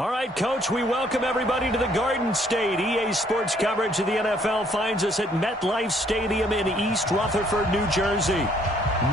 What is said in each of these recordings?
All right, Coach, we welcome everybody to the Garden State. EA Sports coverage of the NFL finds us at MetLife Stadium in East Rutherford, New Jersey.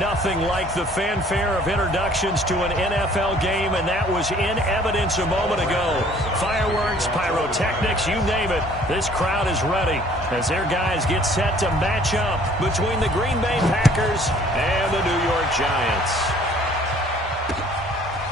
Nothing like the fanfare of introductions to an NFL game, and that was in evidence a moment ago. Fireworks, pyrotechnics, you name it. This crowd is ready as their guys get set to match up between the Green Bay Packers and the New York Giants.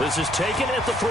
This is taken at the 3.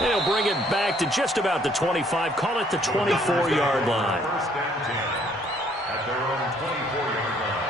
And he'll bring it back to just about the 25. Call it the 24-yard line. First and 10 at their own 24-yard line.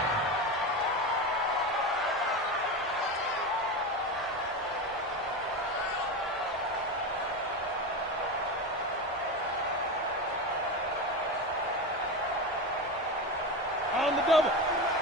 On the double.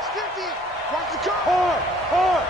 Sticky. Watch the car. Hard.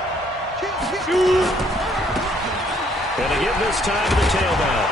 And they give this time to the tailback.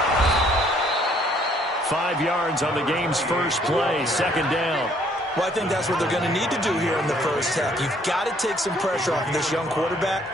5 yards on the game's first play, second down. Well, I think that's what they're going to need to do here in the first half. You've got to take some pressure off of this young quarterback,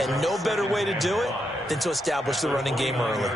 and no better way to do it than to establish the running game early.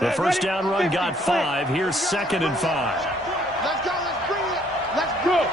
The first down run got 5. Here's 2nd and 5. Let's go. Let's bring it. Let's go.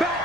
Back.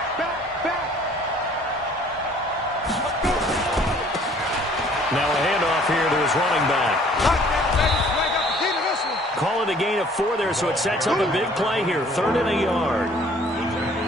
Now a handoff here to his running back. Call it a gain of 4 there, so it sets up a big play here. 3rd and a yard.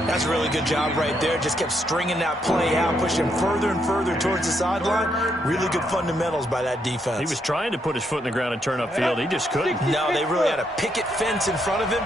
That's a really good job right there. Just kept stringing that play out, pushing further and further towards the sideline. Really good fundamentals by that defense. He was trying to put his foot in the ground and turn upfield. He just couldn't. No, they really had a picket fence in front of him.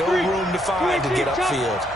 No room to find to get upfield.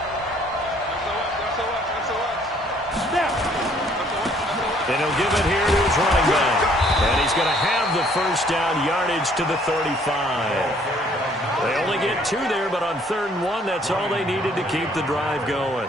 And he'll give it here to his running back. And he's going to have the first down yardage to the 35. They only get 2 there, but on 3rd and 1, that's all they needed to keep the drive going.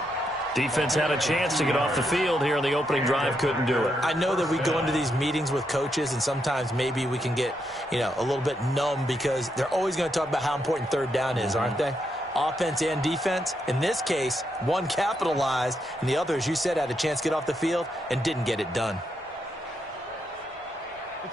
Defense had a chance to get off the field here in the opening drive, couldn't do it. I know that we go into these meetings with coaches, and sometimes maybe we can get, a little bit numb because they're always going to talk about how important 3rd down is, aren't they? Offense and defense. In this case, one capitalized, and the other, as you said, had a chance to get off the field and didn't get it done.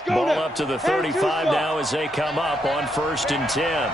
Ball up to the 35 now as they come up on 1st and 10.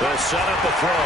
They'll set up a throw.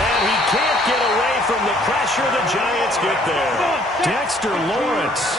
And he can't get away from the pressure. The Giants get there. Dexter Lawrence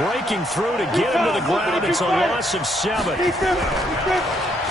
breaking through to get him to the ground. It's a loss of 7.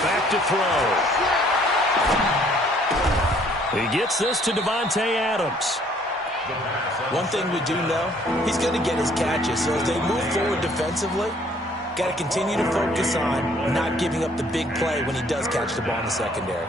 Back to throw. He gets this to Devontae Adams. One thing we do know, he's going to get his catches. So as they move forward defensively, got to continue to focus on not giving up the big play when he does catch the ball in the secondary.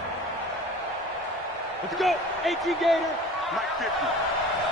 Let's go. 18 Gator. Mike 50.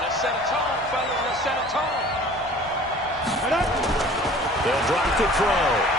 Let's set a tone, fellas. Let's set a tone. They'll drop the throw.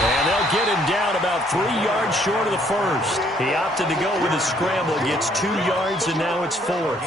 And they'll get him down about 3 yards short of the first. He opted to go with a scramble, gets 2 yards, and now it's 4th.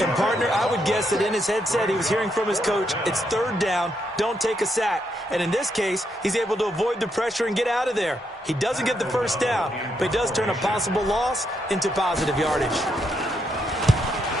And, partner, I would guess that in his headset he was hearing from his coach, it's 3rd down, don't take a sack. And in this case, he's able to avoid the pressure and get out of there. He doesn't get the first down, but he does turn a possible loss into positive yardage.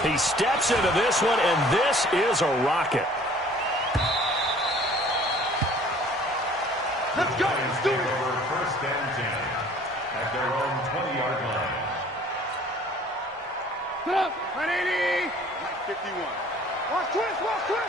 He steps into this one, and this is a rocket. Let's go. Let's do it. First and 10 at their own 20-yard line. Put up. 180. Mike 51. Watch twist. Alert flare.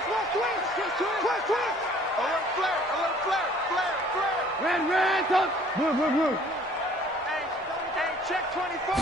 Red. Blue. Hey, check 24.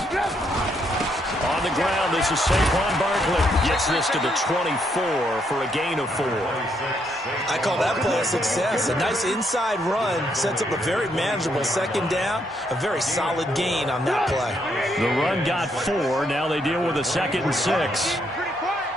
On the ground, this is Saquon Barkley. Gets this to the 24 for a gain of 4. I call that play a success. A nice inside run sets up a very manageable 2nd down. A very solid gain on that play. The run got 4. Now they deal with a 2nd and 6. Pretty quiet.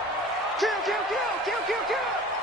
Kill.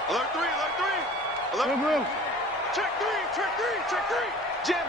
Alert 3. Alert. Check 3. Jam.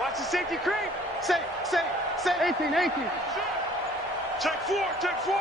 Watch the safety creep. Say. 18. Check 4. Joker.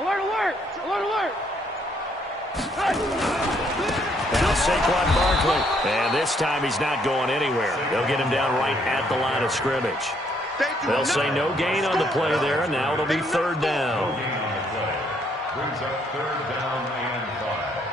Alert. Now Saquon Barkley. And this time he's not going anywhere. They'll get him down right at the line of scrimmage. They'll say no gain on the play there, and now it'll be 3rd down. Brings up 3rd down and 5.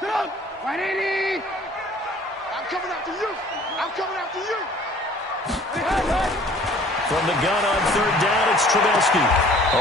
Come! 180! I'm coming after you! I'm coming after you! From the gun on 3rd down, it's Trubisky.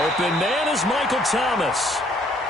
Open man is Michael Thomas.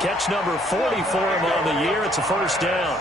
Catch number 40 for him on the year. It's a 1st down.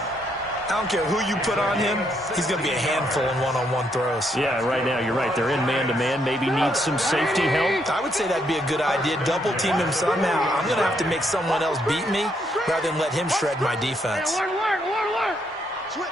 I don't care who you put on him. He's going to be a handful in one-on-one throws. Yeah, right now, you're right. They're in man-to-man. Maybe need some safety help. I would say that'd be a good idea. Double team him somehow. I'm going to have to make someone else beat me rather than let him shred my defense. Alert! Switch!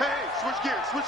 Hey, switch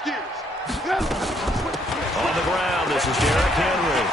gears. On the ground, this is Derrick Henry.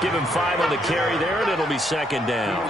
Give him 5 on the carry there, and it'll be 2nd down.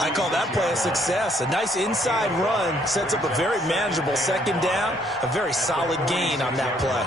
I call that play a success. A nice inside run sets up a very manageable 2nd down, a very solid gain on that play.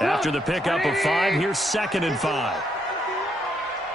After the pickup of 5, here's 2nd and 5.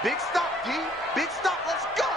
Big stop, D. Big stop. Let's go.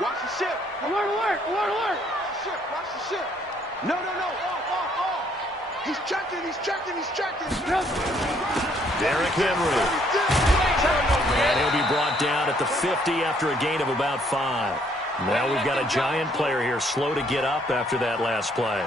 Watch the ship. Alert. Watch the ship. No. Off. He's checking. Derrick Henry. And he'll be brought down at the 50 after a gain of about 5. Now we've got a giant player here slow to get up after that last play.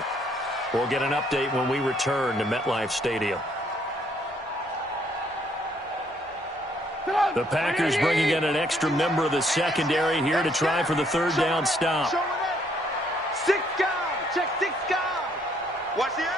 We'll get an update when we return to MetLife Stadium. The Packers bringing in an extra member of the secondary here to try for the 3rd down stop. 6 guys. Check 6 guys. Watch the edge.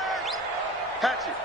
Hatchet.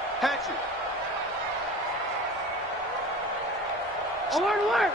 Alert.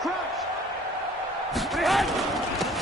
Crouch.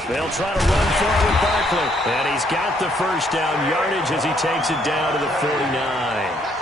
They'll try to run for it with Barkley. And he's got the 1st down yardage as he takes it down to the 49.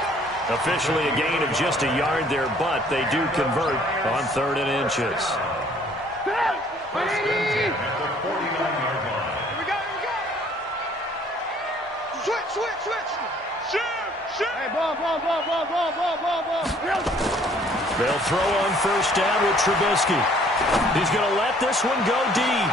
Officially a gain of just a yard there, but they do convert on 3rd and inches. First and 10 at the 49-yard line. Here we go. Switch. Shit. Hey, ball. They'll throw on 1st down with Trubisky. He's going to let this one go deep.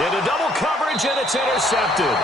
Into double coverage, and it's intercepted.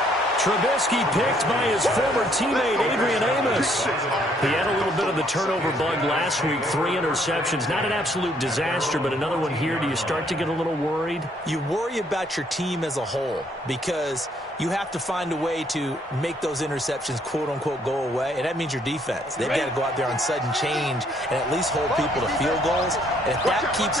Trubisky picked by his former teammate Adrian Amos. He had a little bit of the turnover bug last week, 3 interceptions. Not an absolute disaster, but another one here. Do you start to get a little worried? You worry about your team as a whole because you have to find a way to make those interceptions, quote-unquote, go away, and that means your defense. They've got to go out there on sudden change and at least hold people to field goals. And if that keeps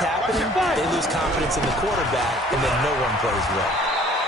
happening, they lose confidence in the quarterback, and then no one plays well.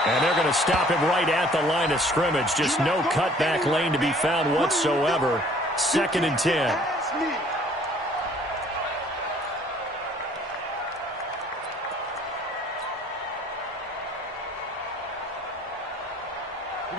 And they're going to stop him right at the line of scrimmage. Just no cutback lane to be found whatsoever. 2nd and 10.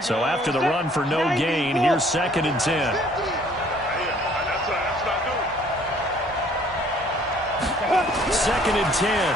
So after the run for no gain, here's 2nd and 10. 2nd and 10.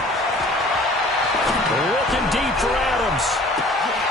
Looking deep for Adams.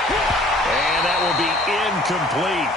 And that will be incomplete.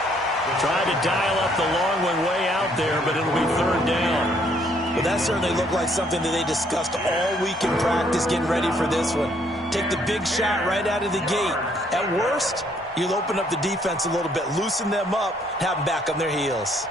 Tried to dial up the long one way out there, but it'll be 3rd down. Well, that certainly looked like something that they discussed all week in practice getting ready for this one. Take the big shot right out of the gate. At worst, you'll open up the defense a little bit, loosen them up, have them back on their heels.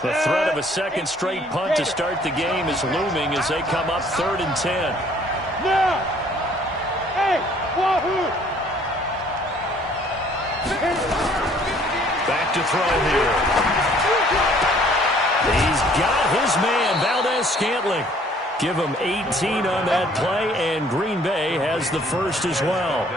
The threat of a 2nd straight punt to start the game is looming as they come up 3rd and 10. Now! Hey! Wahoo! Back to throw here. He's got his man, Valdez-Scantling. Give him 18 on that play, and Green Bay has the 1st as well.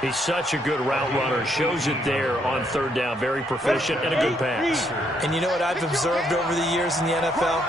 He's such a good route runner. Shows it there on 3rd down. Very proficient and a good pass. And you know what I've observed over the years in the NFL?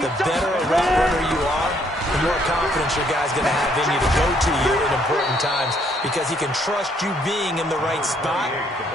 The better a route runner you are, the more confidence your guy's going to have in you to go to you in important times because he can trust you being in the right spot,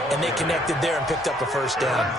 and they connected there and picked up a 1st down.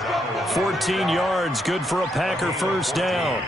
14 yards, good for a Packer 1st down.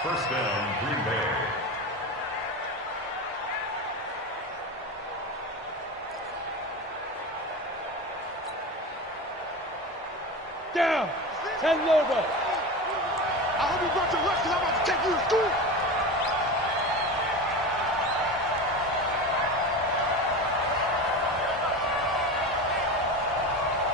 1st down, Green Bay. down. 10 Lobo. I hope you brought your lunch because I'm about to take you to school.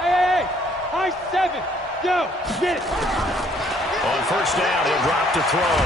Hey, high 7. Yo, get it. On first down, he'll drop to throw.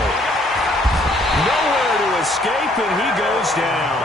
Nowhere to escape, and he goes down.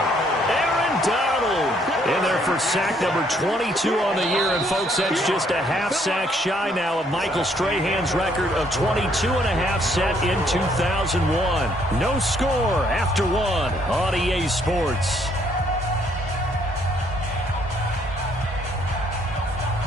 Aaron Donald in there for sack number 22 on the year. And, folks, that's just a half sack shy now of Michael Strahan's record of 22.5 set in 2001. No score after one on EA Sports.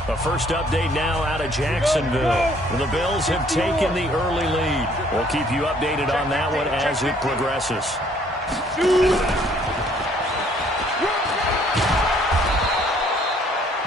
A first update now out of Jacksonville. The Bills have taken the early lead. We'll keep you updated on that one as it progresses.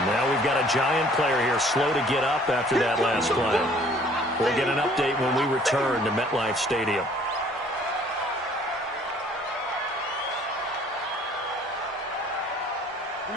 Now we've got a giant player here slow to get up after that last play. We'll get an update when we return to MetLife Stadium.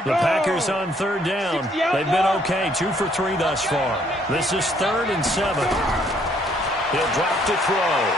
The Packers on third down. They've been okay, 2 for 3 thus far. This is 3rd and 7. He'll drop to throw.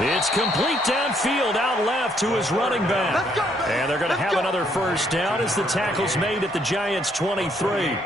It's complete downfield, out left to his running back. And they're going to have another first down as the tackle's made at the Giants' 23.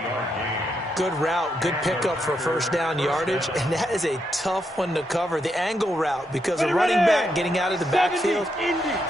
Good route, good pickup for first down yardage, and that is a tough one to cover, the angle route, because a running back getting out of the backfield,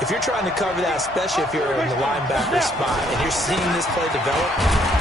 if you're trying to cover that, especially if you're in the linebacker spot and you're seeing this play develop,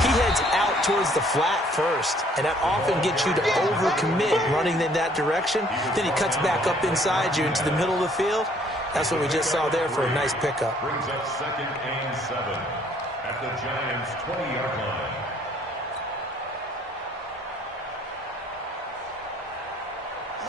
he heads out towards the flat first, and that often gets you to overcommit running in that direction. Then he cuts back up inside you into the middle of the field. That's what we just saw there for a nice pickup. Brings up 2nd and 7 at the Giants' 20-yard line.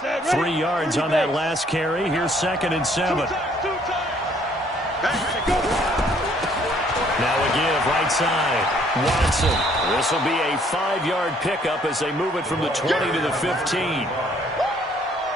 Ready? 3 yards on that last carry. Here's 2nd and 7. Now a give right side. Watson. This will be a 5-yard pickup as they move it from the 20 to the 15.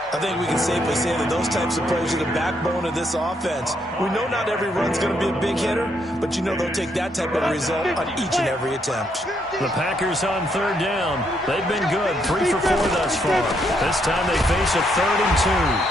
I think we can safely say that those types of plays are the backbone of this offense. We know not every run's going to be a big hitter, but you know they'll take that type of result on each and every attempt. The Packers on third down. They've been good, 3 for 4 thus far. This time they face a 3rd and 2.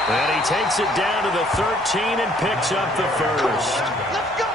And he takes it down to the 13 and picks up the first.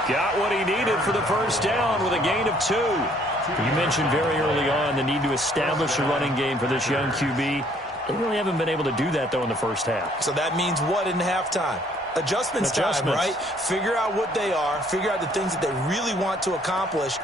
Got what he needed for the first down with a gain of 2. You mentioned very early on the need to establish a running game for this young QB. They really haven't been able to do that, though, in the first half. So that means what in halftime? Adjustments time, right? Figure out what they are, figure out the things that they really want to accomplish,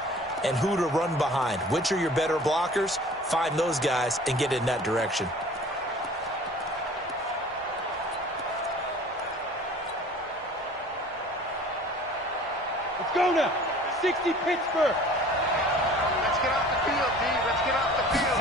and who to run behind. Which are your better blockers? Find those guys and get in that direction. Let's go now. 60 Pittsburgh. Let's get off the field, D. Let's get off the field.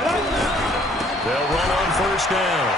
They'll run on first down.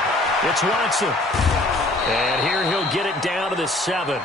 It's Watson. And here he'll get it down to the 7.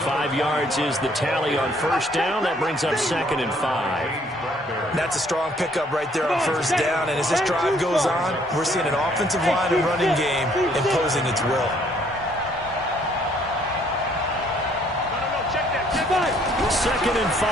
5 yards is the tally on first down. That brings up 2nd and 5. That's a strong pickup right there on first down. And as this drive goes on, we're seeing an offensive line and running game imposing its will. Second and 5.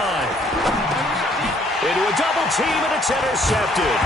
Into a double team, and it's intercepted.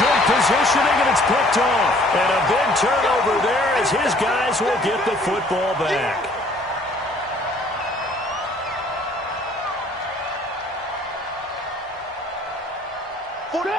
Good positioning, and it's picked off. And a big turnover there as his guys will get the football back.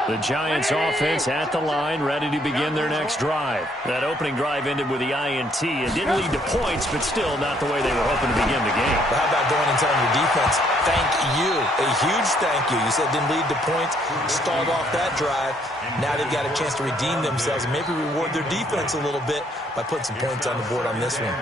The Giants offense at the line, ready to begin their next drive. That opening drive ended with the INT. It didn't lead to points, but still not the way they were hoping to begin the game. But how about going and telling your defense, thank you, a huge thank you. You said it didn't lead to points, stalled off that drive. Now they've got a chance to redeem themselves and maybe reward their defense a little bit by putting some points on the board on this one.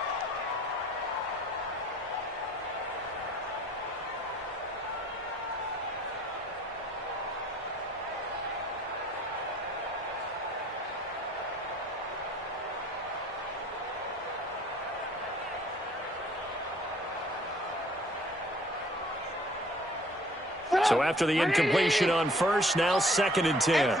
So after the incompletion on first, now 2nd and 10.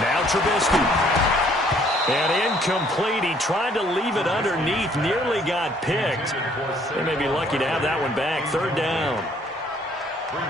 Now Trubisky. And incomplete. He tried to leave it underneath, nearly got picked. They may be lucky to have that one back. Third down.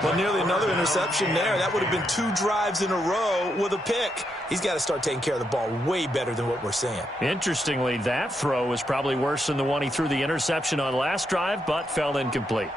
Well, nearly another interception there. That would have been 2 drives in a row with a pick. He's got to start taking care of the ball way better than what we're seeing. Interestingly, that throw was probably worse than the one he threw the interception on last drive, but fell incomplete.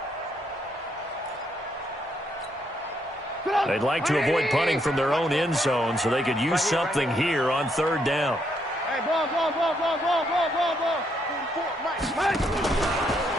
They'd like to avoid punting from their own end zone so they could use something here on third down.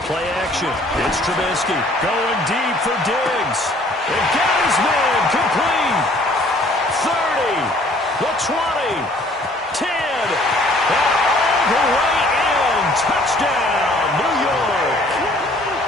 Play action. It's Trubisky going deep for Diggs. And got his man complete. 30, the 20, 10, and all the way in. Touchdown, New York.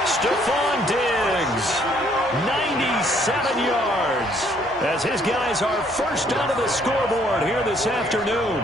Stephon Diggs, 97 yards, as his guys are first onto the scoreboard here this afternoon.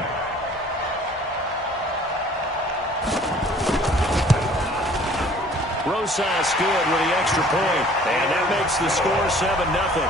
Rosas good with the extra point, and that makes the score 7-0.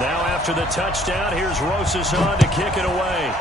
Now after the touchdown, here's Rosas on to kick it away.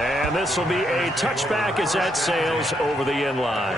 And this will be a touchback as that sails over the end line.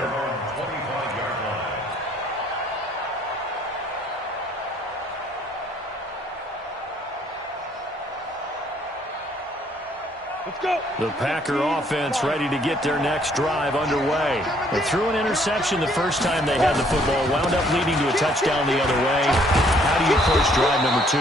The Packer offense ready to get their next drive underway. They threw an interception the first time they had the football, wound up leading to a touchdown the other way. How do you approach drive number 2?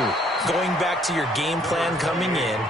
Going back to your game plan coming in,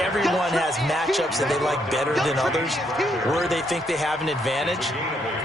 everyone has matchups that they like better than others, where they think they have an advantage.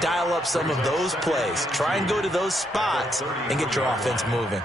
Dial up some of those plays. Try and go to those spots and get your offense moving.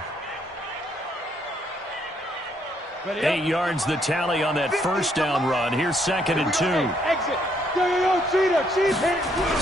8 yards the tally on that first down run. Here's 2nd and 2.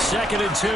Second and 2.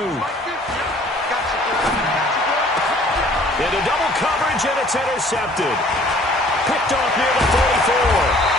Into double coverage, and it's intercepted. Picked off near the 44.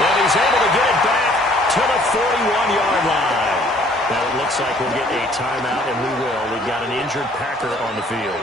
And he's able to get it back to the 41-yard line. Now it looks like we'll get a timeout, and we will. We've got an injured Packer on the field.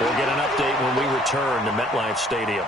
We'll get an update when we return to MetLife Stadium.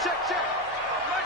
Check, check.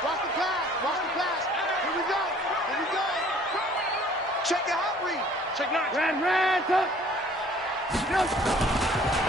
Watch the pass. Watch the pass. Here we go. Here we go. Check your hot read. Check 9. Ran.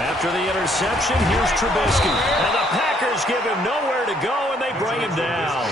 After the interception, here's Trubisky. And the Packers give him nowhere to go, and they bring him down.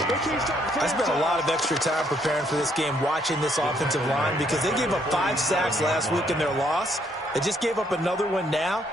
I spent a lot of extra time preparing for this game, watching this offensive line, because they gave up 5 sacks last week in their loss. They just gave up another one now.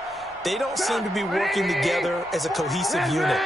They don't seem to be working together as a cohesive unit,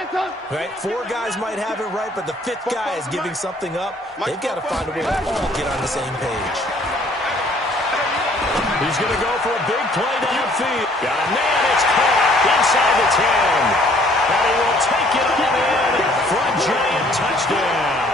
right? 4 guys might have it right, but the 5th guy is giving something up. They've got to find a way to all get on the same page. He's going to go for a big play downfield. Got a man, it's caught inside the 10. And he will take it on in for a giant touchdown.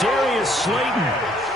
Darius Slayton,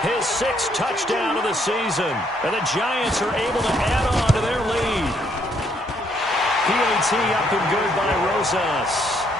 his 6th touchdown of the season. And the Giants are able to add on to their lead. PAT up and good by Rosas.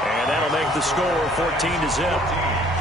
And that'll make the score 14-0.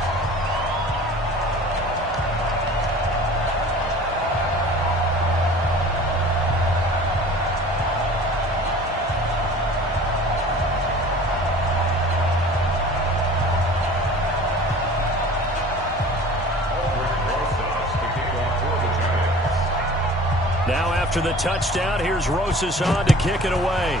Now after the touchdown, here's Rosas on to kick it away.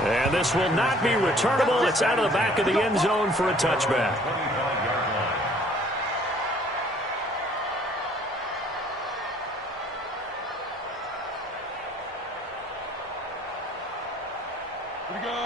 And this will not be returnable. It's out of the back of the end zone for a touchback.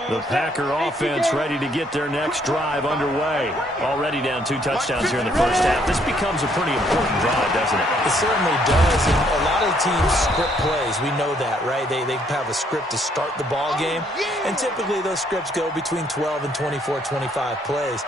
The Packer offense ready to get their next drive underway. Already down 2 touchdowns here in the first half. This becomes a pretty important drive, doesn't it? It certainly does, and a lot of teams script plays. We know that, right? They have a script to start the ball game, and typically those scripts go between 12 and 24, 25 plays.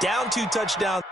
Down 2 touchdowns.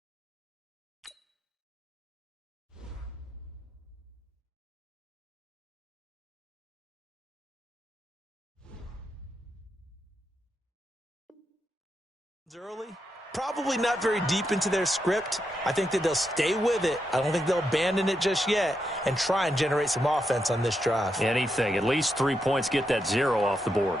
Early, probably not very deep into their script. I think that they'll stay with it. I don't think they'll abandon it just yet and try and generate some offense on this drive. Anything. At least 3 points, get that 0 off the board.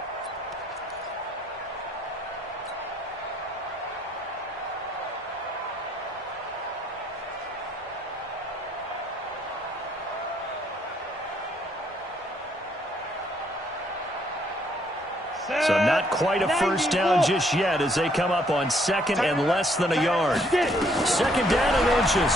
So not quite a first down just yet as they come up on second and less than a yard. Second down and inches.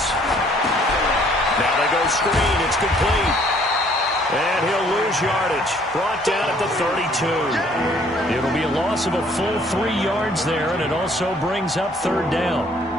Now they go screen. It's complete. And he'll lose yardage. Brought down at the 32. It'll be a loss of a full 3 yards there, and it also brings up third down.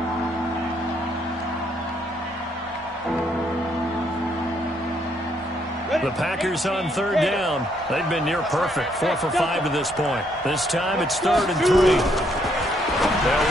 The Packers on third down. They've been near perfect. 4 for 5 to this point. This time it's 3rd and 3. They'll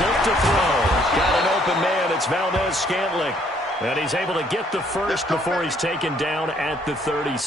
look to throw. Got an open man. It's Valdez-Scantling. And he's able to get the first before he's taken down at the 30.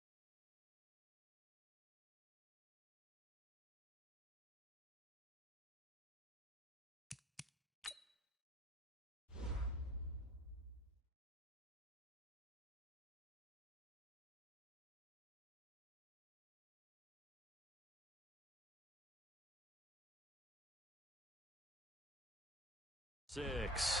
Six.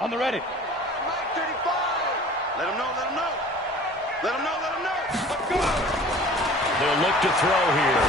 On the ready. Mike 35. Let him know, let him know. Let him know, let him know. Let's go. They'll look to throw here.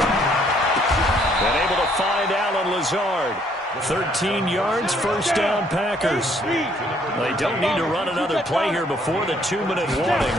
And able to find Alan Lazard. 13 yards, first down Packers. They don't need to run another play here before the 2-minute warning.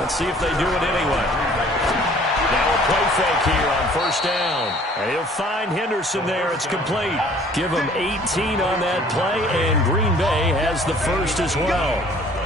Let's see if they do it anyway. Now a play fake here on first down. And he'll find Henderson there. It's complete. Give him 18 on that play, and Green Bay has the first as well.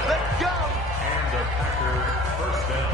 Let's go. And the Packers first down.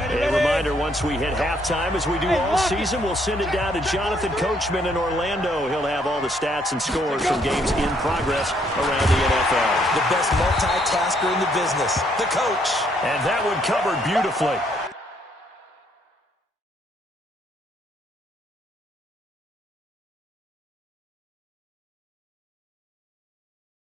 A reminder, once we hit halftime, as we do all season, we'll send it down to Jonathan Coachman in Orlando. He'll have all the stats and scores from games in progress around the NFL. The best multitasker in the business, the coach. And that one covered beautifully.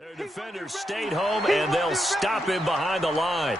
Their defenders stayed home, and they'll stop him behind the line.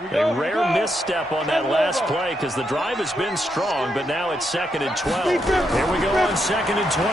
A rare misstep on that last play because the drive has been strong, but now it's 2nd and 12. Here we go on 2nd and 12.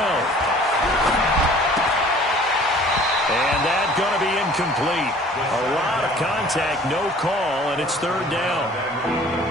And that's going to be incomplete. A lot of contact, no call, and it's 3rd down.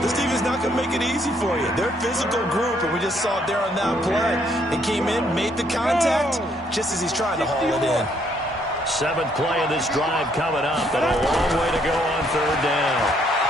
This team is not going to make it easy for you. They're a physical group, and we just saw it there on that play. They came in, made the contact, just as he's trying to haul it in. 7th play of this drive coming up, and a long way to go on 3rd down.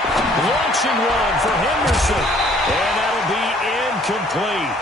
Launching one for Henderson, and that'll be incomplete.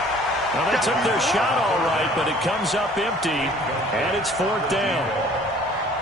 Now, they took their shot all right, but it comes up empty, and it's 4th down.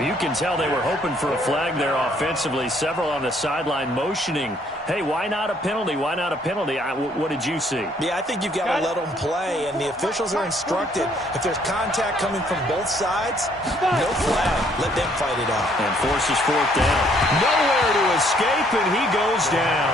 You can tell they were hoping for a flag there offensively. Several on the sideline motioning, hey, why not a penalty? Why not a penalty? What did you see? Yeah, I think you've got to let them play, and the officials are instructed if there's contact coming from both sides, no flag. Let them fight it out. And forces 4th down. Nowhere to escape, and he goes down.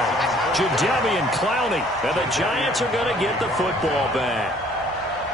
Jadeveon Clowney, and the Giants are going to get the football back.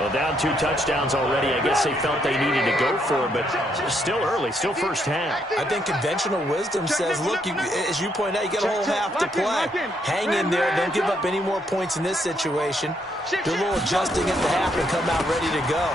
Well, down 2 touchdowns already. I guess they felt they needed to go for it, but still early, still first half. I think conventional wisdom says, look, as you point out, you got a whole half to play. Hang in there. Don't give up any more points in this situation. Do a little adjusting at the half and come out ready to go.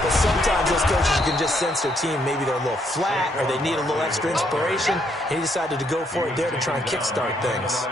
But sometimes those coaches can just sense their team. Maybe they're a little flat or they need a little extra inspiration. And he decided to go for it there to try and kickstart things.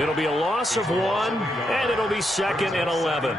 It'll be a loss of 1, and it'll be 2nd and 11.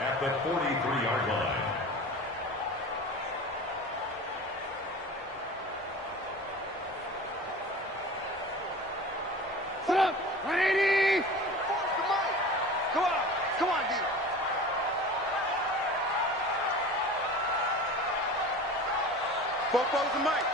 At the 43-yard line. Put up, 180. Go on. Come on, D. Fofo's the Mike.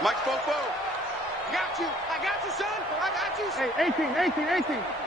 Mike's Fofo. I got you, son. I got you. Hey, 18. 10-49.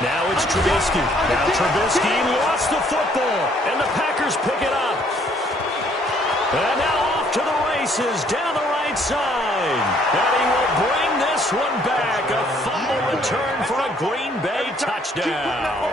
Now it's Trubisky. Now Trubisky lost the football, and the Packers pick it up. And now off to the races down the right side. And he will bring this one back. A fumble return for a Green Bay touchdown.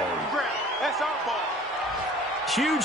That's our ball.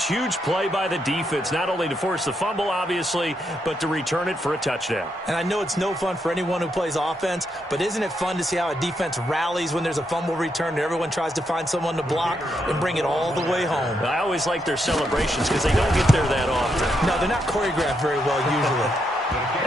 Huge play by the defense, not only to force the fumble, obviously, but to return it for a touchdown. And I know it's no fun for anyone who plays offense, but isn't it fun to see how a defense rallies when there's a fumble return and everyone tries to find someone to block and bring it all the way home? I always like their celebrations because they don't get there that often. No, they're not choreographed very well usually.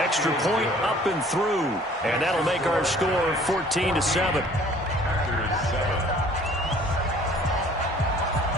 Extra point up and through, and that'll make our score 14-7.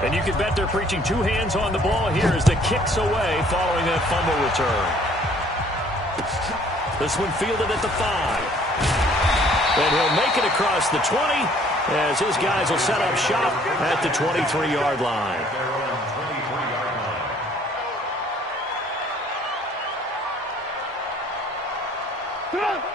And you can bet they're preaching 2 hands on the ball here as the kick's away following that fumble return. This one fielded at the 5. And he'll make it across the 20 as his guys will set up shop at the 23-yard line.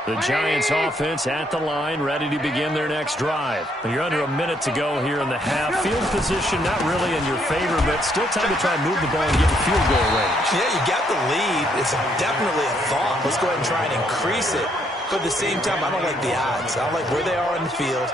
The Giants offense at the line, ready to begin their next drive. You're under a minute to go here in the half. Field position not really in your favor, but still time to try and move the ball and get in field goal range. Yeah, you got the lead. It's definitely a thought. Let's go ahead and try and increase it. But at the same time, I don't like the odds. I don't like where they are in the field.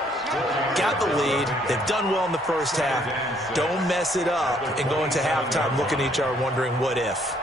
Got the lead. They've done well in the first half. Don't mess it up and go into halftime looking at each other wondering what if.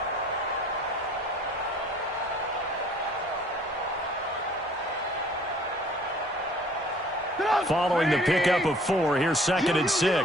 Following the pickup of 4, here's 2nd and 6. They'll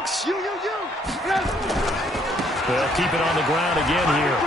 keep it on the ground again here.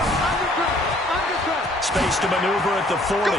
Space to maneuver at the 40.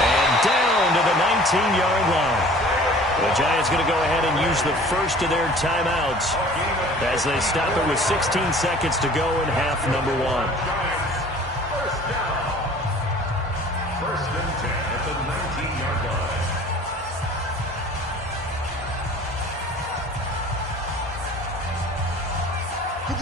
And down to the 19-yard line. The Giants going to go ahead and use the first of their timeouts as they stop it with 16 seconds to go in half number 1.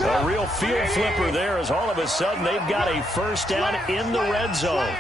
A real field flipper there as all of a sudden they've got a first down in the red zone.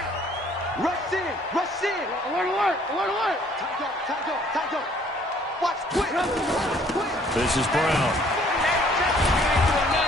Rush in. Alert. Time go. Watch, quick. This is Brown.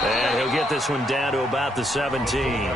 And he'll get this one down to about the 17.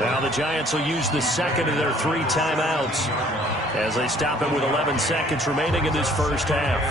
Now the Giants will use the second of their 3 timeouts as they stop it with 11 seconds remaining in this first half.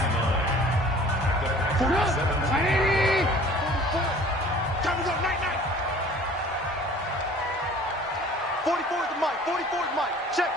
44 is the mic. 44 is Mike. Check.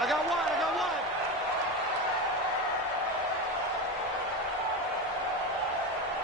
I got one.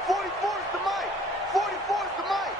44 is the mic. 44 is the mic.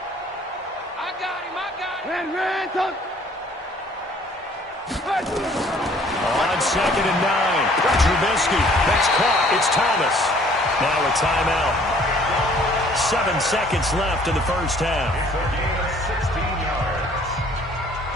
I got him. Ran, talk. On 2nd and 9. Trubisky. That's caught. It's Thomas. Now a timeout. 7 seconds left in the first half. It's a gain of 16 yards.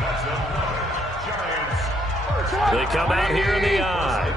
That's another Giants first. They come out here in the eye.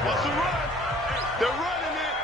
What's the run? They're running it.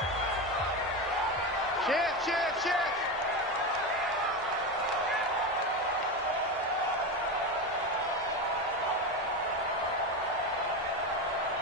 Check.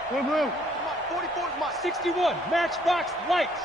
Blue. 44 is Mike. 61, matchbox lights.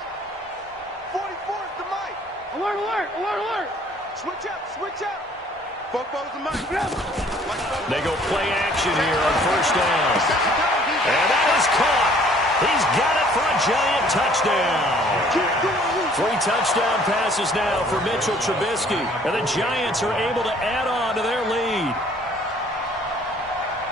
44 is the mic. Alert. Switch up. Fofo's the mic. They go play action here on first down. And that is caught. He's got it for a giant touchdown. 3 touchdown passes now for Mitchell Trubisky. And the Giants are able to add on to their lead.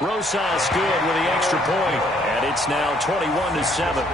Rosas good with the extra point. And it's now 21-7.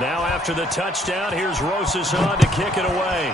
Now after the touchdown, here's Rosas on to kick it away.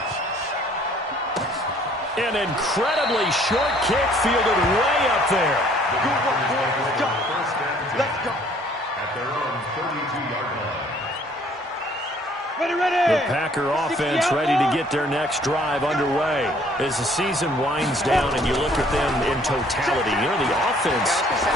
An incredibly short kick fielded way up there. Good work, boys. Let's go. Let's go. At their own 32-yard line. Ready. The Packer offense ready to get their next drive underway. As the season winds down and you look at them in totality, the offense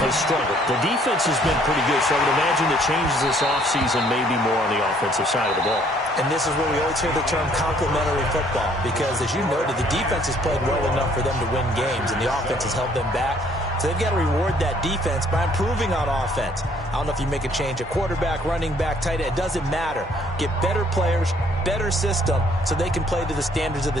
has struggled. The defense has been pretty good, so I would imagine the changes this offseason may be more on the offensive side of the ball. And this is where we always hear the term complementary football, because as you noted, the defense has played well enough for them to win games, and the offense has held them back. So they've got to reward that defense by improving on offense. I don't know if you make a change at quarterback, running back, tight end. It doesn't matter. Get better players, better system, so they can play to the standards of the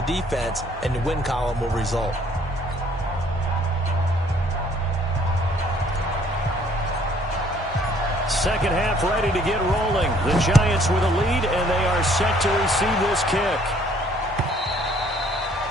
defense, and the win column will result. Second half ready to get rolling. The Giants with a lead, and they are set to receive this kick.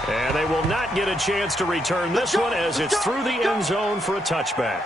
And they will not get a chance to return this one as it's through the end zone for a touchback.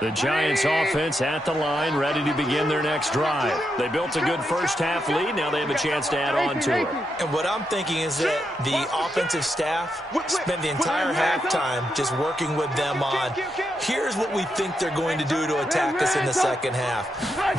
The Giants offense at the line, ready to begin their next drive. They built a good first-half lead. Now they have a chance to add on to it. And what I'm thinking is that the offensive staff spent the entire halftime just working with them on, here's what we think they're going to do to attack us in the second half.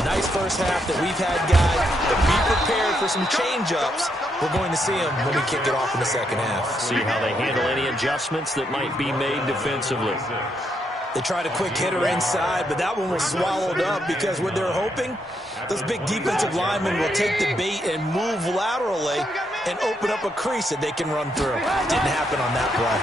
Nice first half that we've had, guys, but be prepared for some change-ups. We're going to see them when we kick it off in the second half. See how they handle any adjustments that might be made defensively. They tried a quick hitter inside, but that one was swallowed up because what they're hoping, those big defensive linemen will take the bait and move laterally and open up a crease that they can run through. Didn't happen on that play.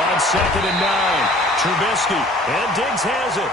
On 2nd and 9, Trubisky, and Diggs has it.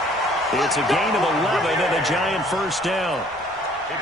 It's a gain of 11 and a Giant first down.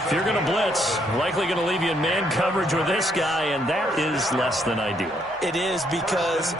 If you're going to blitz, likely going to leave you in man coverage with this guy, and that is less than ideal. It is, because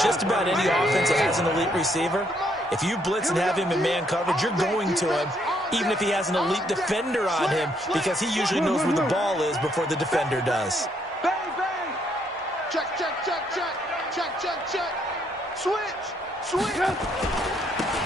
just about any offense that has an elite receiver, if you blitz and have him in man coverage, you're going to him, even if he has an elite defender on him, because he usually knows where the ball is before the defender does. Bang, bang. Check. Switch.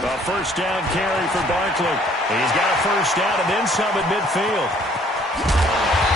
A first down carry for Barkley. He's got a first down and then some at midfield.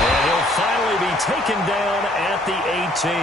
And he'll finally be taken down at the 18.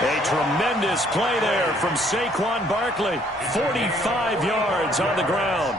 A tremendous play there from Saquon Barkley. 45 yards on the ground.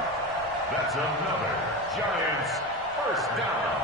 That's another Giants first down.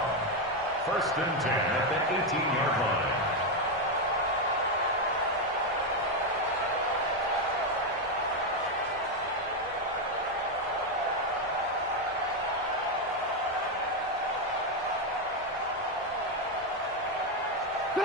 1st and 10 at the 18-yard line.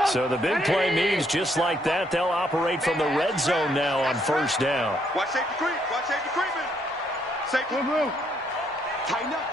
So the big play means just like that, they'll operate from the red zone now on first down. Watch safety creep. Safety. Move. Tighten up.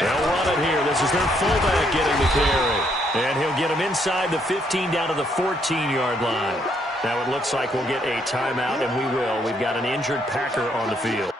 They'll run it here. This is their fullback getting the carry. And he'll get him inside the 15 down to the 14-yard line. Now it looks like we'll get a timeout, and we will. We've got an injured Packer on the field.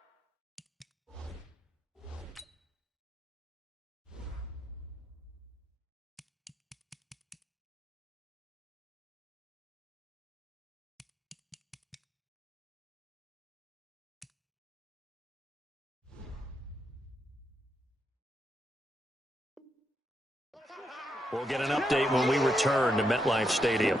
We'll get an update when we return to MetLife Stadium.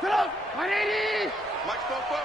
Sit up. 180. Mike Fofo.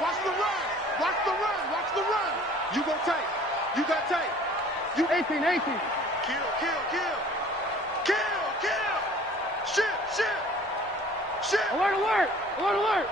Watch the run. Watch the run. Watch the run. You gonna take. You got take. You 18, 18. kill, kill, kill. Kill, kill. Shit, shit. Shit. Alert, alert. Alert, alert.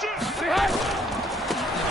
Shit. Stay high.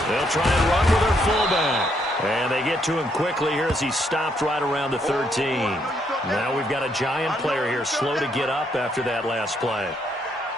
They'll try and run with their fullback. And they get to him quickly here as he stopped right around the 13. Now we've got a Giant player here slow to get up after that last play.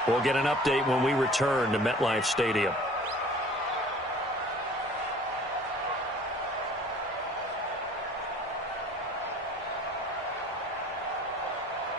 We'll get an update when we return to MetLife Stadium.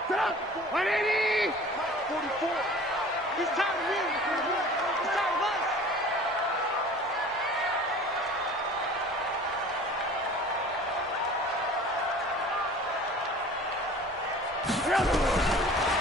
Sit up. 180. 44. He's tired of me. He's tired of us.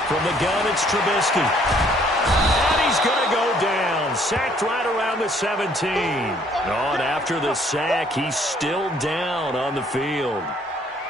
From the gun, it's Trubisky. And he's going to go down. Sacked right around the 17. On after the sack, he's still down on the field.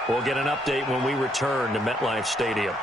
We'll get an update when we return to MetLife Stadium.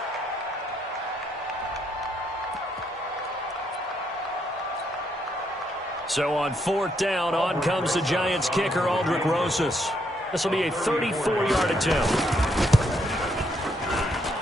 So on 4th down, on comes the Giants kicker, Aldrick Rosas. This will be a 34-yard attempt.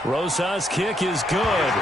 Rosas' kick is good.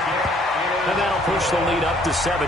And that'll push the lead up to 17.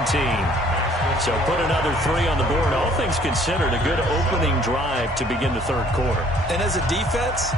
So put another 3 on the board. All things considered, a good opening drive to begin the 3rd quarter. And as a defense,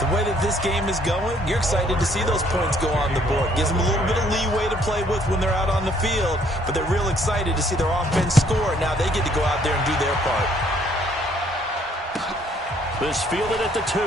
the way that this game is going, you're excited to see those points go on the board. Gives them a little bit of leeway to play with when they're out on the field, but they're real excited to see their offense score. Now they get to go out there and do their part. This fielded at the 2.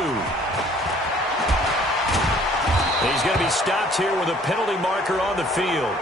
He's going to be stopped here with a penalty marker on the field.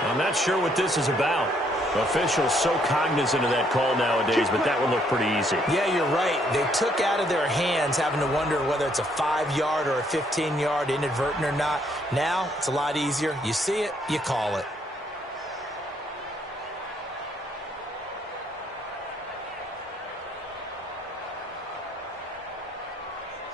I'm not sure what this is about. Officials so cognizant of that call nowadays, but that would look pretty easy. Yeah, you're right. They took out of their hands having to wonder whether it's a 5-yard or a 15-yard inadvertent or not. Now it's a lot easier. You see it, you call it.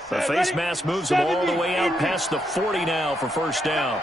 The face mask moves him all the way out past the 40 now for 1st down.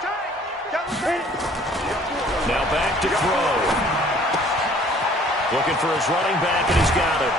Now back to throw. Looking for his running back, and he's got it.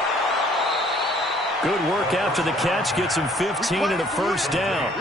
Good work after the catch. Gets him 15 and a 1st down.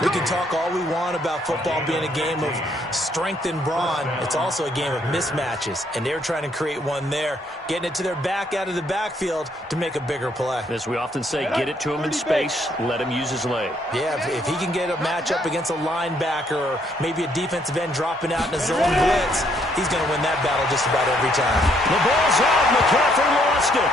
We can talk all we want about football being a game of strength and brawn. It's also a game of mismatches, and they're trying to create one there, getting it to their back out of the backfield to make a bigger play. As we often say, get it to him in space, let him use his leg. Yeah, if he can get a matchup against a linebacker or maybe a defensive end dropping out in a zone blitz, he's going to win that battle just about every time. The ball's out. McCaffrey lost it.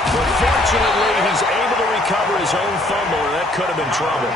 But fortunately, he's able to recover his own fumble, or that could have been trouble.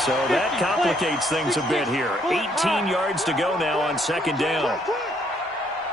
So that complicates things a bit here. 18 yards to go now on 2nd down.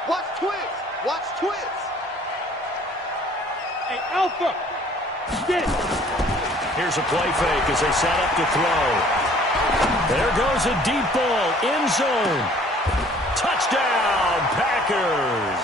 Watch twins. Watch twins. Hey, Alpha. Get it. Here's a play fake as they set up to throw. There goes a deep ball. End zone. Touchdown, Packers.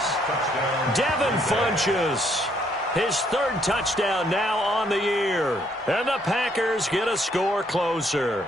Devin Funchess. His 3rd touchdown now on the year. And the Packers get a score closer.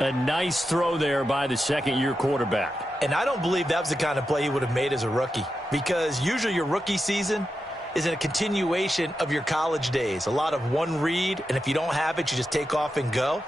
A nice throw there by the 2nd-year quarterback. And I don't believe that was the kind of play he would have made as a rookie, because usually your rookie season is a continuation of your college days. A lot of one read, and if you don't have it, you just take off and go.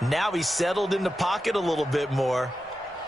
Now he's settled in the pocket a little bit more,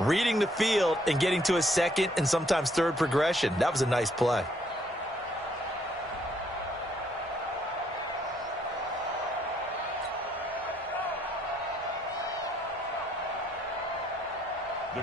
reading the field and getting to his 2nd and sometimes 3rd progression. That was a nice play.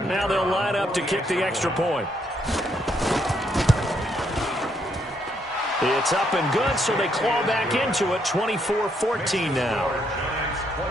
Now they'll line up to kick the extra point. It's up and good, so they claw back into it. 24-14 now. Giants 24,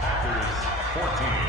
Packers 14.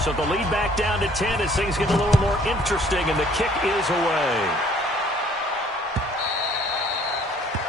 So the lead back down to 10 as things get a little more interesting, and the kick is away.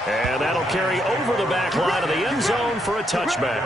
And that'll carry over the back line of the end zone for a touchback.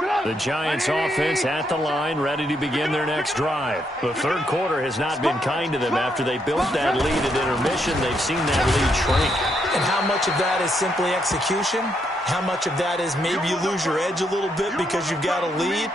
The Giants offense at the line, ready to begin their next drive. The third quarter has not been kind to them. After they built that lead at intermission, they've seen that lead shrink. And how much of that is simply execution? How much of that is maybe you lose your edge a little bit because you've got a lead?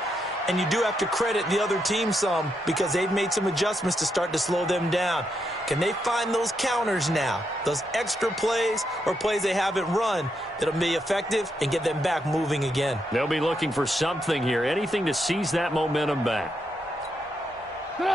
And you do have to credit the other team some because they've made some adjustments to start to slow them down. Can they find those counters now, those extra plays or plays they haven't run that'll be effective and get them back moving again? They'll be looking for something here, anything to seize that momentum back.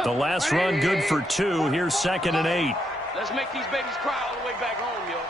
The last run good for 2. Here's 2nd and 8. Let's make these babies cry all the way back home, yo.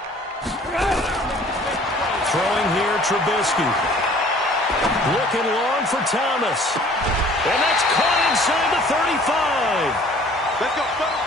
Throwing here, Trubisky. Looking long for Thomas. And that's caught inside the 35. Let's go, fellas.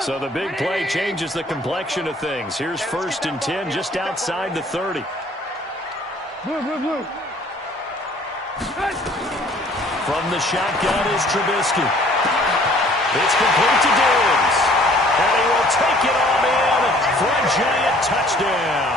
So the big play changes the complexion of things. Here's 1st and 10 just outside the 30. Blue. From the shotgun is Trubisky. It's complete to Diggs. And he will take it on in for a giant touchdown.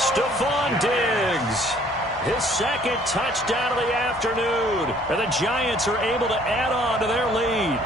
Stephon Diggs. His 2nd touchdown of the afternoon. And the Giants are able to add on to their lead.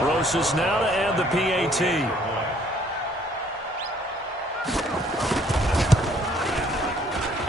Rosas now to add the PAT.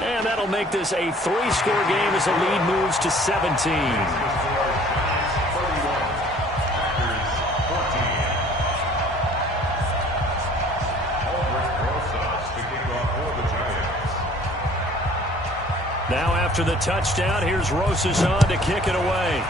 And that'll make this a 3-score game as the lead moves to 17. Now after the touchdown, here's Rosas on to kick it away.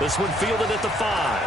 This one fielded at the 5.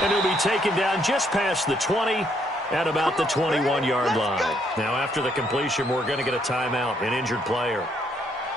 And he'll be taken down just past the 20 at about the 21-yard line. Now, after the completion, we're going to get a timeout, an injured player.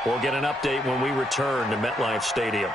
We'll get an update when we return to MetLife Stadium.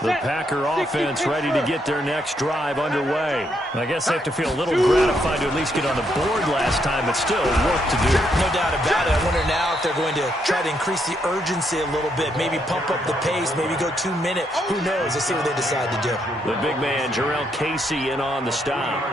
The Packer offense ready to get their next drive underway. I guess they have to feel a little gratified to at least get on the board last time, but still work to do. No doubt about it. I wonder now if they're going to try to increase the urgency a little bit, maybe pump up the pace, maybe go 2 minutes. Who knows? Let's see what they decide to do. The big man, Jarrell Casey, in on the stop.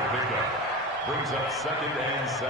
Brings up 2nd and 7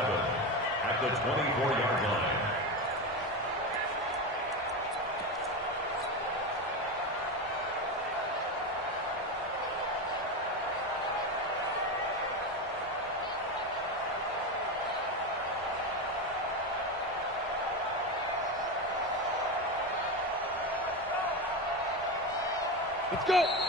at the 24-yard line.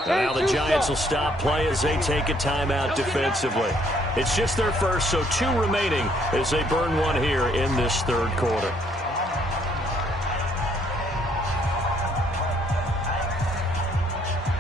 Now the Giants will stop play as they take a timeout defensively. It's just their first, so 2 remaining as they burn one here in this third quarter.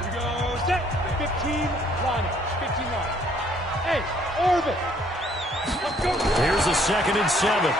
Here we go. Set. 15 line. 15 line. Hey, orbit. Let's go. Here's a 2nd and 7.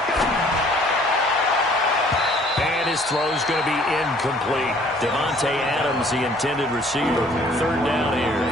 And his throw's going to be incomplete. Devontae Adams, the intended receiver. 3rd down here.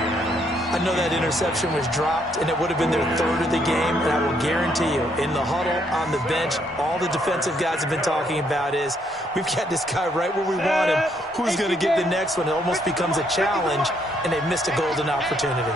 I know that interception was dropped, and it would have been their 3rd of the game, and I will guarantee you, in the huddle, on the bench, all the defensive guys have been talking about is, we've got this guy right where we want him. Who's going to get the next one? It almost becomes a challenge, and they missed a golden opportunity.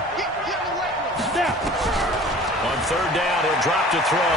On 3rd down, he'll drop to throw.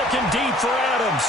Looking deep for Adams.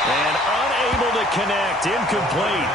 And unable to connect, incomplete.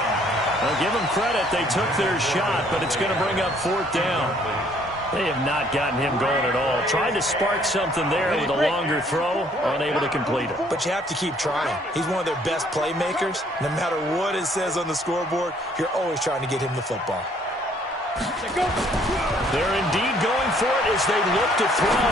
I'll give them credit, they took their shot, but it's going to bring up 4th down. They have not gotten him going at all. Trying to spark something there with a longer throw, unable to complete it. But you have to keep trying. He's one of their best playmakers. No matter what it says on the scoreboard, you're always trying to get him the football. They're indeed going for it as they look to throw.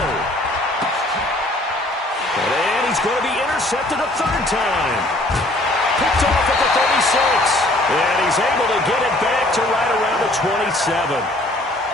And he's going to be intercepted a third time. Picked off at the 36. And he's able to get it back to right around the 27.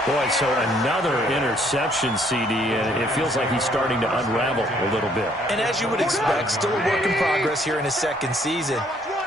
Boy, so another interception, CD, and it feels like he's starting to unravel a little bit. And as you would expect, still a work in progress here in his second season.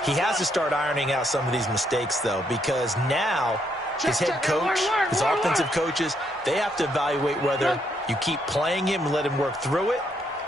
He has to start ironing out some of these mistakes, though, because now his head coach, his offensive coaches, they have to evaluate whether you keep playing him and let him work through it,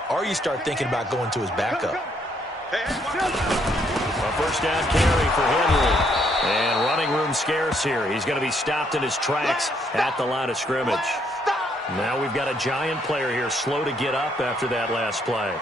or you start thinking about going to his backup. A first down carry for Henry. And running room scarce here. He's going to be stopped in his tracks at the line of scrimmage. Now we've got a Giant player here slow to get up after that last play.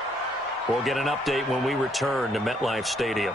We'll get an update when we return to MetLife Stadium.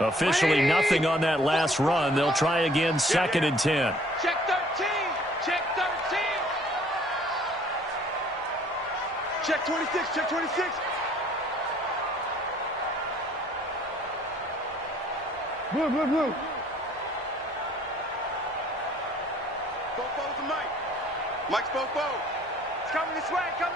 Officially nothing on that last run. They'll try again, 2nd and 10. Check 13. Check 13. Check 26. Check 26. Blue. Bofo's the Mike. Mike's Bofo. It's coming this way. Here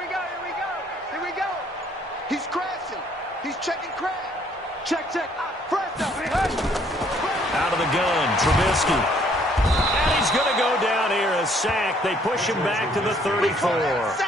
we go. He's crashing. He's checking crash. Check. Press out. Out of the gun, Trubisky. And he's going to go down here, a sack. They push him back to the 34.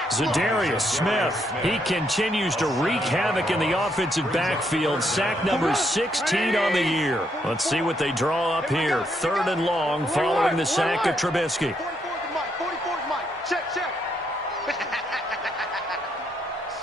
Zadarius Smith, he continues to wreak havoc in the offensive backfield. Sack number 16 on the year. Let's see what they draw up here. 3rd and long following the sack of Trubisky. 44's Mike. Check.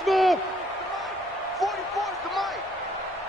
Smoke. 44's the Mike.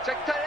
Check tight.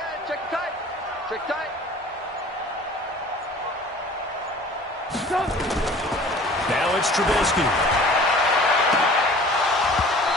Now it's Trubisky.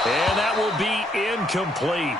And that will be incomplete.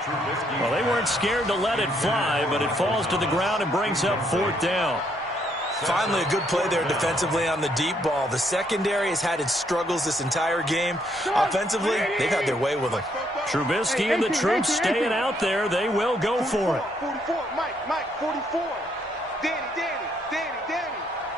Well, they weren't scared to let it fly, but it falls to the ground and brings up 4th down. Finally, a good play there defensively on the deep ball. The secondary has had its struggles this entire game. Offensively, they've had their way with him. Trubisky and the troops staying out there. They will go for it. 44, Mike, 44. Danny.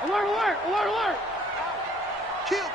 Alert. Kill.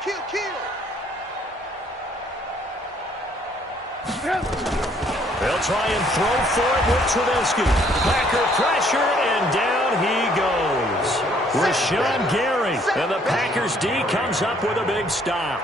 They'll try and throw for it with Trubisky. Packer pressure, and down he goes. Rashawn Gary, and the Packers D comes up with a big stop.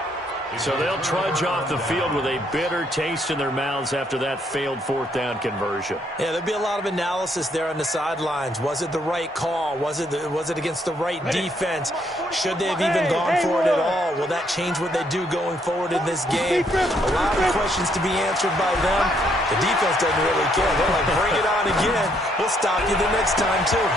So they'll trudge off the field with a bitter taste in their mouths after that failed 4th down conversion. Yeah, there'll be a lot of analysis there on the sidelines. Was it the right call? Was it against the right defense? Should they have even gone for it at all? Will that change what they do going forward in this game? A lot of questions to be answered by them. The defense doesn't really care. They're like, bring it on again. We'll stop you the next time, too.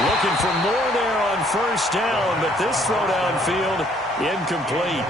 Looking for more there on 1st down, but this throw downfield incomplete.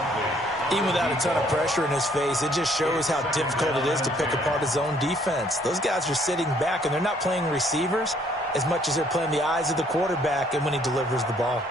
Even without a ton of pressure in his face, it just shows how difficult it is to pick apart his own defense. Those guys are sitting back, and they're not playing receivers as much as they're playing the eyes of the quarterback and when he delivers the ball.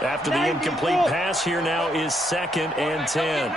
After the incomplete pass, here now is 2nd and 10.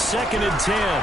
2nd and 10.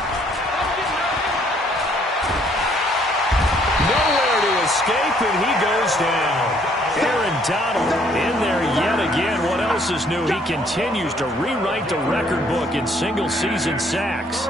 Nowhere to escape, and he goes down. Aaron Donald in there yet again. What else is new? He continues to rewrite the record book in single-season sacks.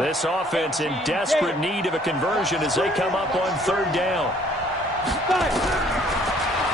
This offense in desperate need of a conversion as they come up on 3rd down.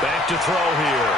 Back to throw here.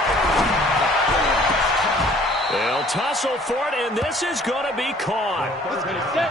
They'll tussle for it, and this is going to be caught.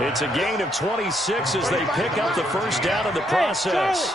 It's a gain of 26 as they pick up the 1st down in the process.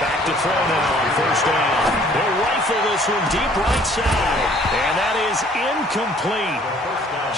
Back to throw now on 1st down. They'll rifle this one deep right side, and that is incomplete.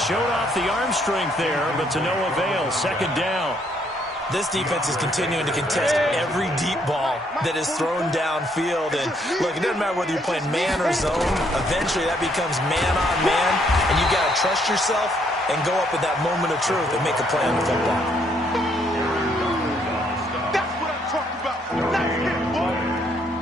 Showed off the arm strength there, but to no avail. 2nd down. This defense is continuing to contest every deep ball that is thrown downfield. And, look, it doesn't matter whether you're playing man or zone. Eventually, that becomes man-on-man, and you got to trust yourself and go up at that moment of truth and make a play on the football. That's what I'm talking about. Nice hit, boy.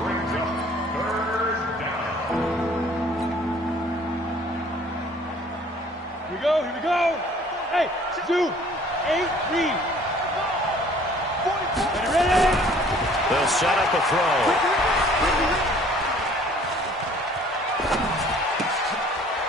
Brings up 3rd Hey, Zoo, 8, read. Ready? They'll set up a throw.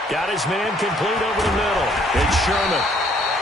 Got his man complete over the middle. It's Sherman.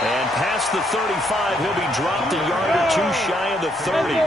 And past the 35, he'll be dropped a yard or two shy of the 30.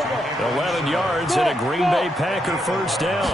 11 yards and a Green Bay Packer first down.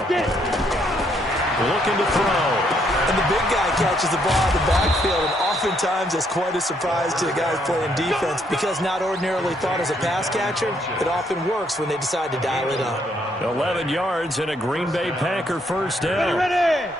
Looking to throw. And the big guy catches the ball out of the backfield, and oftentimes it's quite a surprise to the guys playing defense because not ordinarily thought as a pass catcher, it often works when they decide to dial it up. 11 yards and a Green Bay Packer first down. Ready?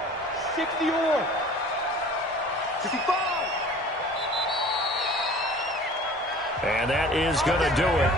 61. 65. And that is going to do it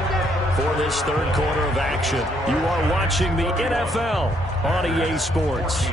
for this third quarter of action. You are watching the NFL on EA Sports.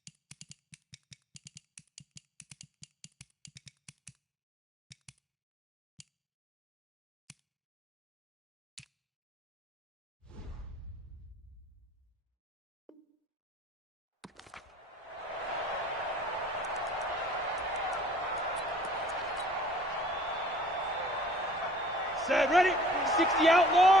Set, ready? 60 outlaw.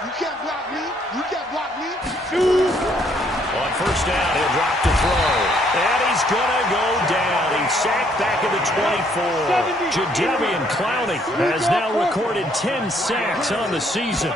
You can't block me. You can't block me. 2. On first down, he'll drop to throw. And he's going to go down. He's sacked back at the 24. Jadeveon Clowney has now recorded 10 sacks on the season.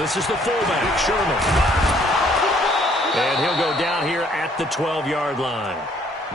This is the fullback, Sherman. And he'll go down here at the 12-yard line.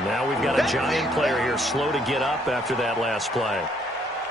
Now we've got a Giant player here slow to get up after that last play.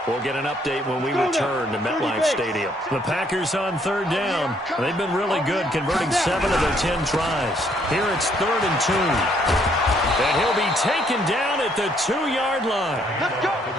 We'll get an update when we return to MetLife Stadium. The Packers on third down. They've been really good, converting 7 of their 10 tries. Here it's 3rd and 2. And he'll be taken down at the 2-yard line.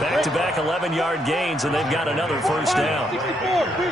Back-to-back 11-yard gains, and they've got another first down.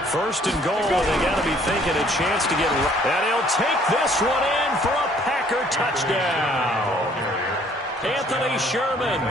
First and goal, they got to be thinking a chance to get... And he'll take this one in for a Packer touchdown. Anthony Sherman,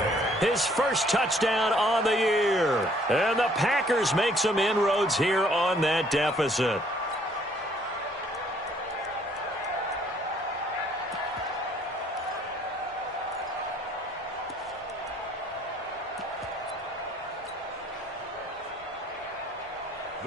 his first touchdown on the year. And the Packers make some inroads here on that deficit.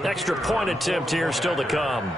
Extra point attempt here still to come.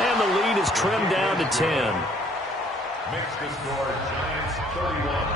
And the lead is trimmed down to 10. Makes the score Giants 31,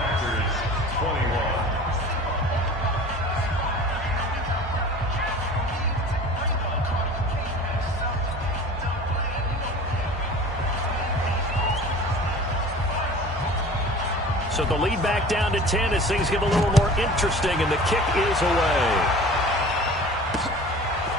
Packers 21. So the lead back down to 10 as things get a little more interesting, and the kick is away.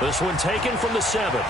This one taken from the 7.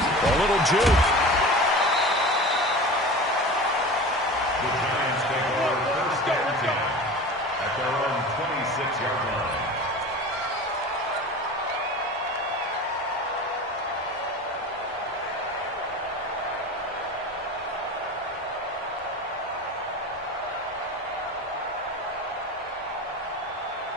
A little juke. The Giants take over first down 10 at their own 26-yard line.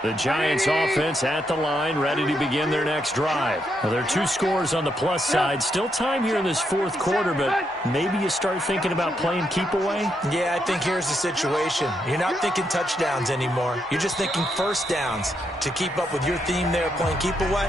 The Giants offense at the line, ready to begin their next drive. Well, there are 2 scores on the plus side. Still time here in this fourth quarter, but maybe you start thinking about playing keep away? Yeah, I think here's the situation. You're not thinking touchdowns anymore. You're just thinking first downs. To keep up with your theme there, playing keep away,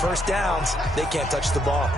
first downs, they can't touch the ball.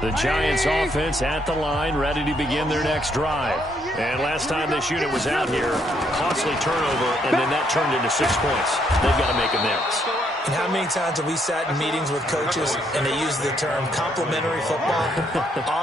The Giants offense at the line, ready to begin their next drive. And last time this unit was out here, costly turnover, and then that turned into 6 points. They've got to make amends. And how many times have we sat in meetings with coaches and they use the term complementary football?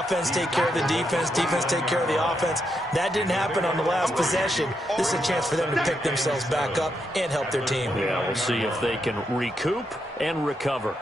Offense take care of the defense, defense take care of the offense. That didn't happen on the last possession. This is a chance for them to pick themselves back up and help their team. Yeah, we'll see if they can recoup and recover.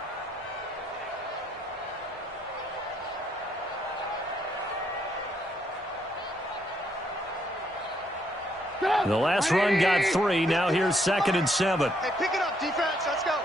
The last run got 3. Now here's 2nd and 7. Hey, pick it up, defense. Let's go.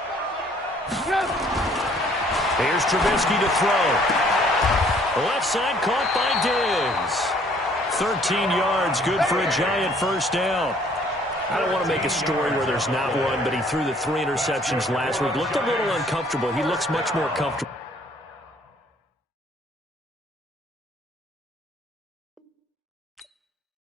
Here's Trubisky to throw. Left side caught by Diggs. 13 yards, good for a Giant first down. I don't want to make a story where there's not one, but he threw the 3 interceptions last week. Looked a little uncomfortable. He looks much more comfortable.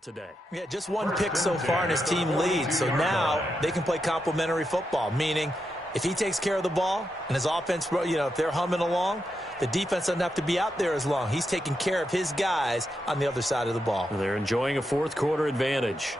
Today. Yeah, just 1 pick so far and his team leads. So now they can play complementary football, meaning if he takes care of the ball and his offense, if they're humming along, the defense doesn't have to be out there as long. He's taking care of his guys on the other side of the ball. They're enjoying a 4th quarter advantage.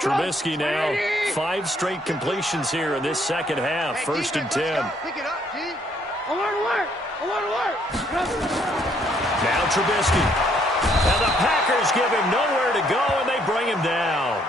Trubisky now, 5 straight completions here in this second half. Hey, 1st and 10. Pick it up, D. Alert! Now Trubisky. And the Packers give him nowhere to go, and they bring him down.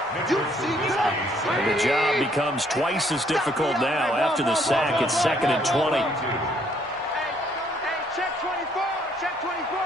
And the job becomes twice as difficult now. After the sack, it's 2nd and 20. Hey, check 24. Check 24.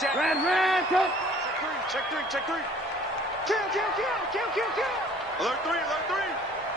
Check. Red, go. Check 3. Check 3. Kill. Alert 3.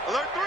Alert 3.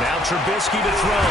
Now Trubisky to throw.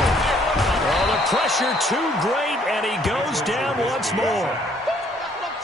Oh, the pressure too great, and he goes down once more.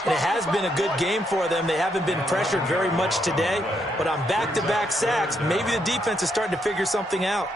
And it has been a good game for them. They haven't been pressured very much today, but on back-to-back sacks, maybe the defense is starting to figure something out.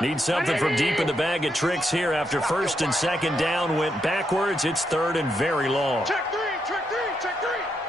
Need something from deep in the bag of tricks here after 1st and 2nd down. Went backwards. It's 3rd and very long. Check 3.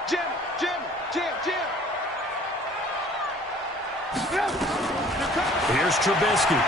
Jim. Here's Trubisky.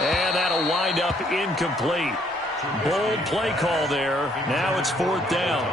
And that'll wind up incomplete. Bold play call there. Now it's 4th down.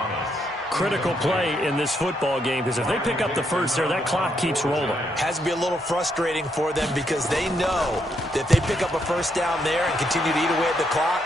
Critical play in this football game, because if they pick up the first there, that clock keeps rolling. Has to be a little frustrating for them because they know that if they pick up a first down there and continue to eat away at the clock,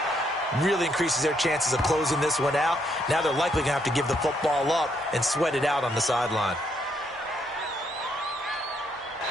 really increases their chances of closing this one out. Now they're likely going to have to give the football up and sweat it out on the sideline.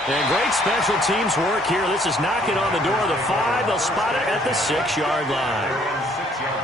And great special teams work here. This is knocking on the door of the 5. They'll spot it at the 6-yard line.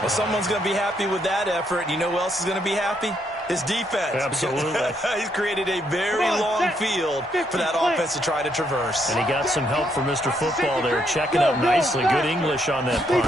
Well, someone's going to be happy with that effort. You know who else is going to be happy? His defense. Absolutely. He's created a very long field for that offense to try to traverse. And he got some help from Mr. Football there, checking up nicely. Good English on that punt.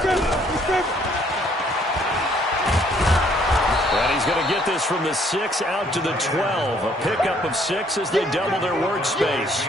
And he's going to get this from the 6 out to the 12. A pickup of 6 as they double their workspace.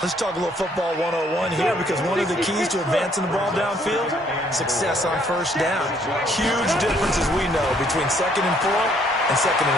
Let's talk a little football 101 here, because one of the keys to advancing the ball downfield, success on first down. Huge difference, as we know, between 2nd and 4 and 2nd and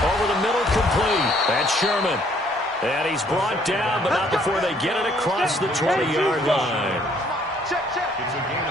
8. Over the middle, complete. That's Sherman. And he's brought down, but not before they get it across the 20-yard line. Check.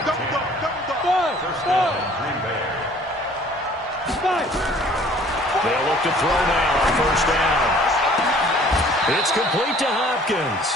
Go. First down, Green Bay. They'll look to throw now on first down. It's complete to Hopkins.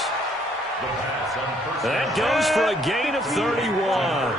That goes for a gain of 31.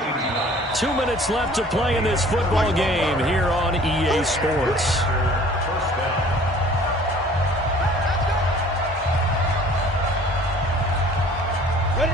2 minutes left to play in this football game here on EA Sports.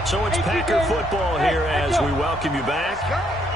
So it's Packer football here as we welcome you back.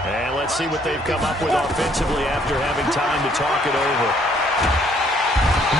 And let's see what they've come up with offensively after having time to talk it over.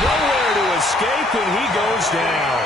Nowhere to escape, and he goes down.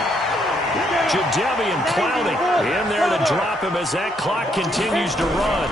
Jadeveon Clowney in there to drop him as that clock continues to run.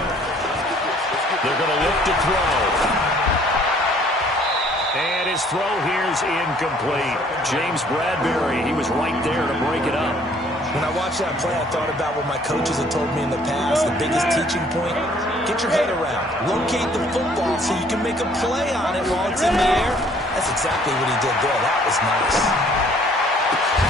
They're going to look to throw. And his throw here's incomplete. James Bradbury, he was right there to break it up. When I watched that play, I thought about what my coaches had told me in the past. The biggest teaching point, get your head around. Locate the football so you can make a play on it while it's in the air. That's exactly what he did there. That was nice.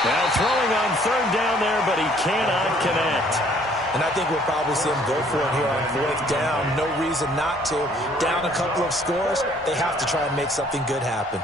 Now throwing on third down there, but he cannot connect. And I think we'll probably see him go for it here on fourth down. No reason not to. Down a couple of scores, they have to try and make something good happen.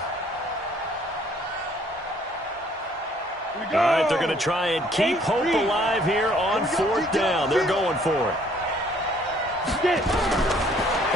All right, they're going to try and keep hope alive here on fourth down. They're going for it.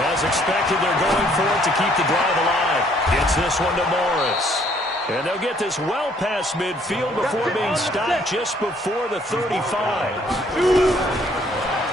As expected, they're going for it to keep the drive alive. Gets this one to Morris. And they'll get this well past midfield before being stopped just before the 35.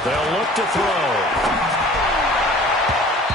They'll look to throw.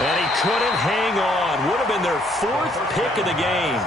And he couldn't hang on. Would have been their fourth pick of the game.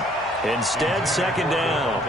Instead, second down.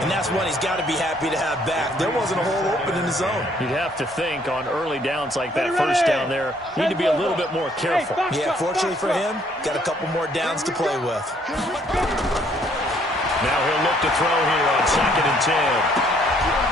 And that's one he's got to be happy to have back. There wasn't a hole open in the zone. You'd have to think on early downs like that first down there, need to be a little bit more careful. Yeah, fortunately for him, got a couple more downs to play with. Now he'll look to throw here on 2nd and 10.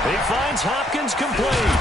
He finds Hopkins complete.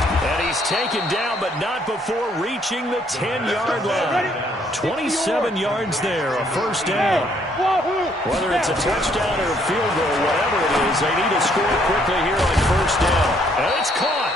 And he's taken down, but not before reaching the 10-yard line. 27 yards there, a first down. Whether it's a touchdown or a field goal, whatever it is, they need to score quickly here on first down. And it's caught.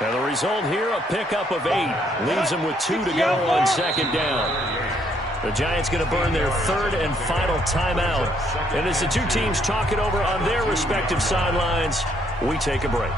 And the result here, a pickup of 8. Leaves them with 2 to go on second down. The Giants going to burn their third and final timeout. And as the two teams talk it over on their respective sidelines, we take a break.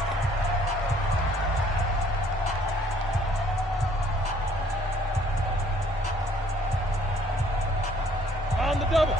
On the double.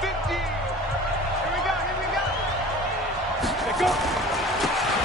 50. Here we go. Go.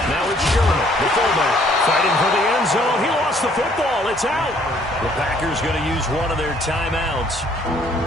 Now it's Sherman, the fullback, fighting for the end zone. He lost the football. It's out. The Packers going to use one of their timeouts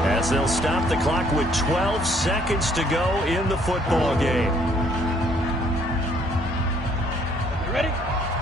as they'll stop the clock with 12 seconds to go in the football game. You ready?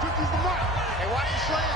Tookie's the mark. Hey, watch the slant.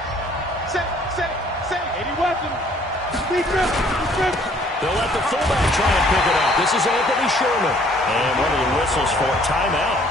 Set. 80 weapons. Be grip. They'll let the fullback try and pick it up. This is Anthony Sherman. And one of the whistles for a timeout.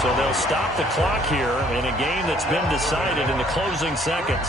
So they'll stop the clock here in a game that's been decided in the closing seconds.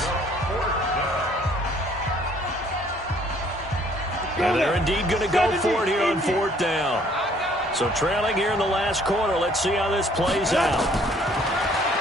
And they're indeed going to go for it here on fourth down. So trailing here in the last quarter. Let's see how this plays out.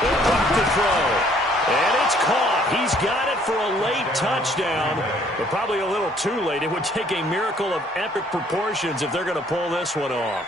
Back to throw. And it's caught. He's got it for a late touchdown, but probably a little too late. It would take a miracle of epic proportions if they're going to pull this one off.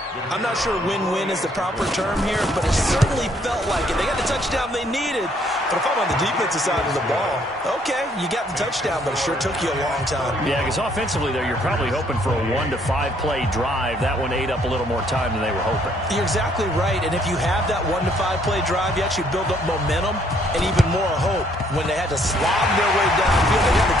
I'm not sure win-win is the proper term here, but it certainly felt like it. They got the touchdown they needed. But if I'm on the defensive side of the ball, okay, you got the touchdown, but it sure took you a long time. Yeah, because offensively there, you're probably hoping for a 1 to 5 play drive. That one ate up a little more time than they were hoping. You're exactly right, and if you have that 1 to 5 play drive, you actually build up momentum and even more hope. When they had to slob their way downfield, they got the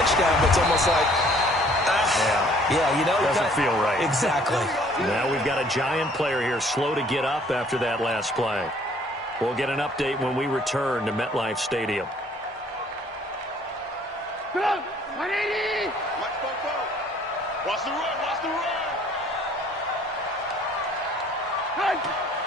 touchdown, but it's almost like, yeah, you know, doesn't feel right. Exactly. Now we've got a Giant player here slow to get up after that last play. We'll get an update when we return to MetLife Stadium. Go. 180. Watch the run.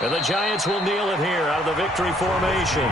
And the Giants will kneel it here out of the victory formation.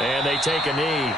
And they take a knee.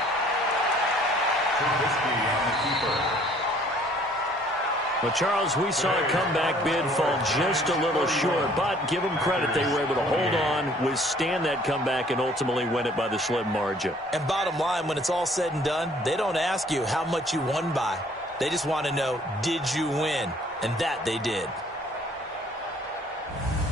Well, Charles, we saw a comeback bid fall just a little short, but give them credit. They were able to hold on, withstand that comeback, and ultimately win it by the slim margin. And bottom line, when it's all said and done, they don't ask you how much you won by. They just want to know, did you win? And that they did.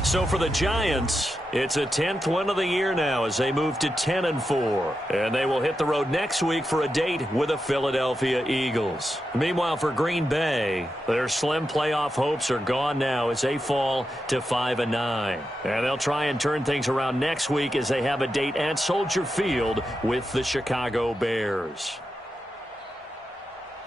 So for the Giants, it's a 10th win of the year now as they move to 10-4. And they will hit the road next week for a date with the Philadelphia Eagles. Meanwhile, for Green Bay, their slim playoff hopes are gone now as they fall to 5-9. And they'll try and turn things around next week as they have a date at Soldier Field with the Chicago Bears.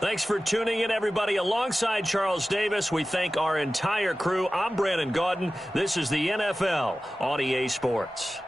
Thanks for tuning in, everybody. Alongside Charles Davis, we thank our entire crew. I'm Brandon Gaudin. This is the NFL on EA Sports.